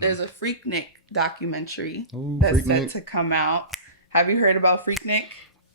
there's a Freaknik documentary Ooh, that's set Freaknik. to come out. Have you heard about Freaknik?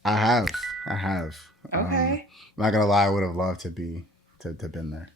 I have. I have. Okay. Not gonna lie, I would have loved to been there.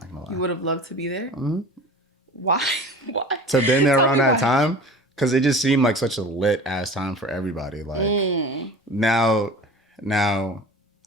Not gonna You lie. would have loved to be there? Mm-hmm. Why? Why? To been there Tell around me that why. time, because it just seemed like such a lit ass time for everybody. Like Mm. now,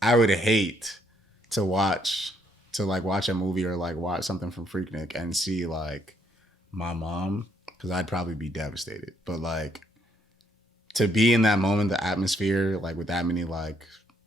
I would hate to watch a movie or like watch something from Freaknik and see like my mom, because I'd probably be devastated. But like to be in that moment, the atmosphere, like with that many like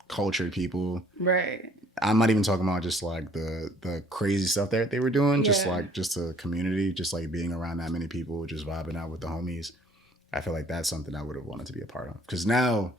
cultured people. Right. I'm not even talking about just like the crazy stuff that they were doing, just Yeah. like just a community, just like being around that many people, just vibing out with the homies. I feel like that's something I would have wanted to be a part of. Because now,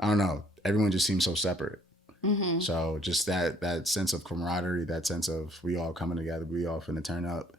I don't know, everyone just seems so separate. Mm-hmm. So just that sense of camaraderie, that sense of we all coming together, we all finna turn up.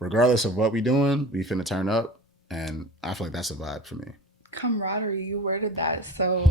Regardless of what we doing, we finna turn up. And I feel like that's a vibe for me. Camaraderie, you worded that so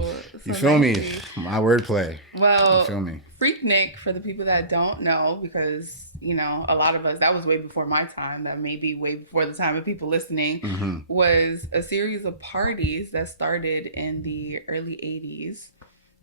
You feel me? nicely. My wordplay. Well, You feel me? Freaknik, for the people that don't know, because, you know, a lot of us, that was way before my time, that may be way before the time of people listening, Mm-hmm. was a series of parties that started in the early 80s.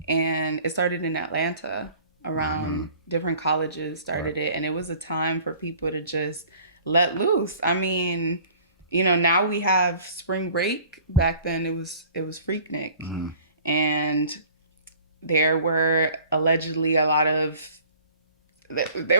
And it started in Atlanta, around different colleges started it. And it was a time for people to just let loose. I mean, you know, now we have spring break. Back then it was Freaknik. Mm-hmm. And there were allegedly there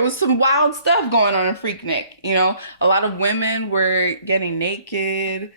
was some wild stuff going on in Freaknik. You know, a lot of women were getting naked,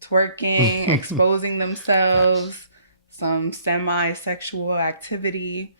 twerking, exposing themselves, some semi-sexual activity.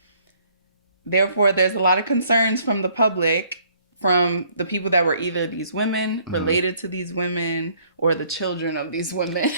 Therefore, there's a lot of concerns from the public, from the people that were either these women, related to these women, or the children of these women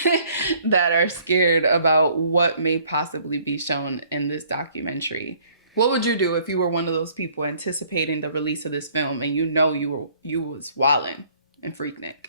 that are scared about what may possibly be shown in this documentary. What would you do if you were one of those people anticipating the release of this film and you know you was wildin' in Freaknik?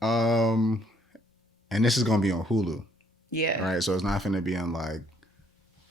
And this is gonna be on Hulu. Yeah. Right. So it's not gonna be on like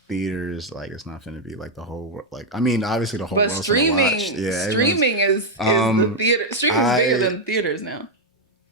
theaters, like it's not gonna be like the whole like I mean obviously the whole But world's streaming, gonna watch. Yeah, streaming is the theater. Streaming is bigger I- than theaters now.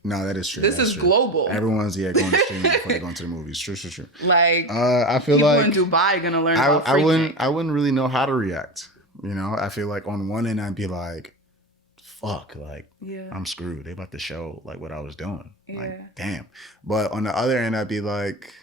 No, that is true. This That's is true. global. Everyone's going to streaming before they go into the movies. True. Like I feel people like in Dubai gonna learn about Freaknik. I wouldn't really know how to react. You know, I feel like on one end I'd be like, fuck, like I'm screwed. They about to show like what I was doing. Yeah. Like, damn. But on the other end I'd be like,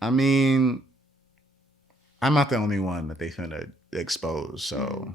I mean, I'm not the only one that they finna expose. So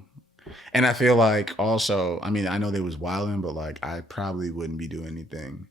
and I feel like also, I mean, I know they was wilding, but like I probably wouldn't be doing anything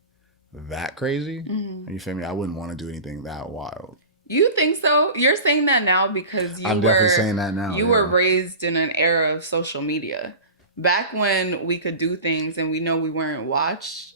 that crazy. You feel me? I wouldn't want to do anything that wild. You think so? You're saying that now because I'm definitely saying that now. You were raised in an era of social media. Back when we could do things and we know we weren't watched,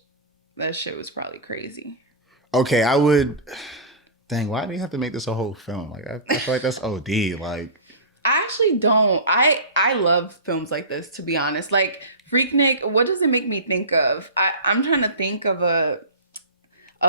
that shit was probably crazy. Okay, I would. Dang, why do you have to make this a whole film? Like I feel like that's OD. Like I actually don't. I love films like this, to be honest. Like Freaknik, what does it make me think of? I'm trying to think of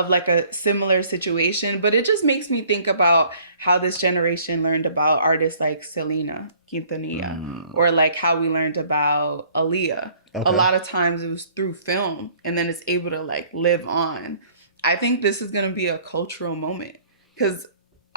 like a similar situation, but it just makes me think about how this generation learned about artists like Selena Quintanilla, or like how we learned about Aaliyah. Okay. A lot of times it was through film, and then it's able to like live on. I think this is going to be a cultural moment because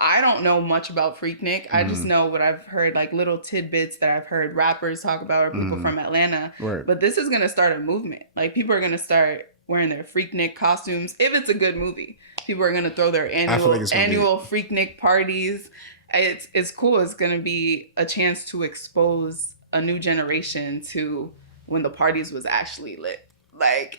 I don't know much about Freaknik. I just know what I've heard, like little tidbits that I've heard rappers talk about or people from Atlanta. Right. But this is going to start a movement. Like people are going to start wearing their Freaknik costumes. If it's a good movie, people are going to throw their annual Freaknik parties. It's cool. It's going to be a chance to expose a new generation to when the parties was actually lit. Like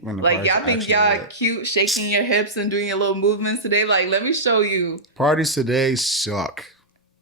y'all think y'all cute shaking your hips and doing your little movements today? Like, let me show you. Parties today suck.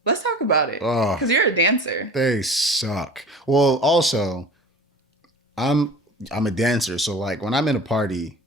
Let's talk about it. Because you're a dancer. They suck. Well, also, I'm a dancer. So, like, when I'm in a party,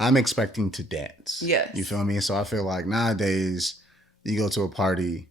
I'm expecting to dance. Yes. You feel me? So, I feel like nowadays, you go to a party,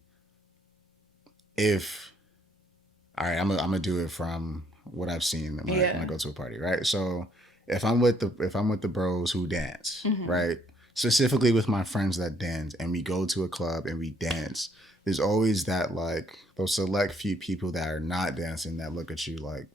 all right, I'm going to do it from what I've seen when I go to a party, right? So, if I'm with the bros who dance, right? Specifically with my friends that dance and we go to a club and we dance, there's always that like those select few people that are not dancing that look at you like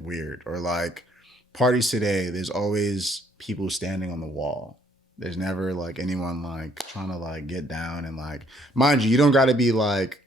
weird or like parties today, there's always people standing on the wall. There's never like anyone like trying to like get down and like, mind you, you don't got to be like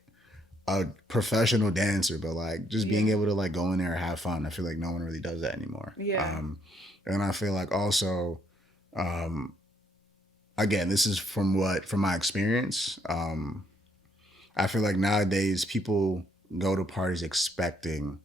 a professional dancer, but like just being able to like go in there and have fun. I feel like no one really does that anymore. Yeah. And I feel like also, again, this is from my experience. I feel like nowadays people go to parties expecting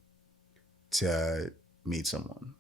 to meet someone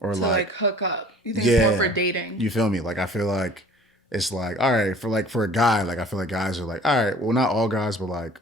or To like hook up. You think it's more for dating? You feel me? Like I feel like it's like, all right, for a guy, like I feel like guys are like, all right, well not all guys, but like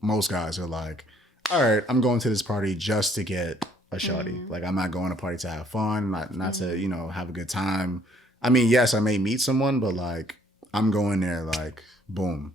most guys are like, all right, I'm going to this party just to get a shawty. Like I'm not going to party to have fun, not to, you know, have a good time. I mean, yes, I may meet someone, but like I'm going there like boom.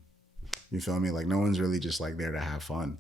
You feel me? Like no one's really just like there to have fun.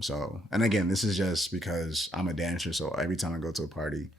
So, and again, this is just because I'm a dancer. So every time I go to a party,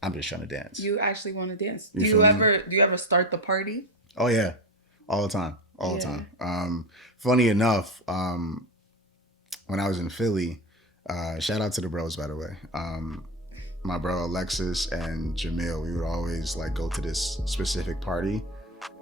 I'm just trying to dance. You actually want to dance? Do you ever start the party? Oh yeah, all the time, all the time. Funny enough, when I was in Philly, shout out to the bros, by the way. My bro Alexis and Jamil, we would always like go to this specific party,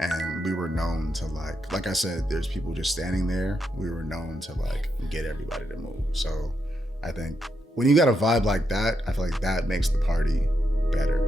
and we were known to like I said, there's people just standing there. We were known to like get everybody to move. So I think when you got a vibe like that, I feel like that makes the party better.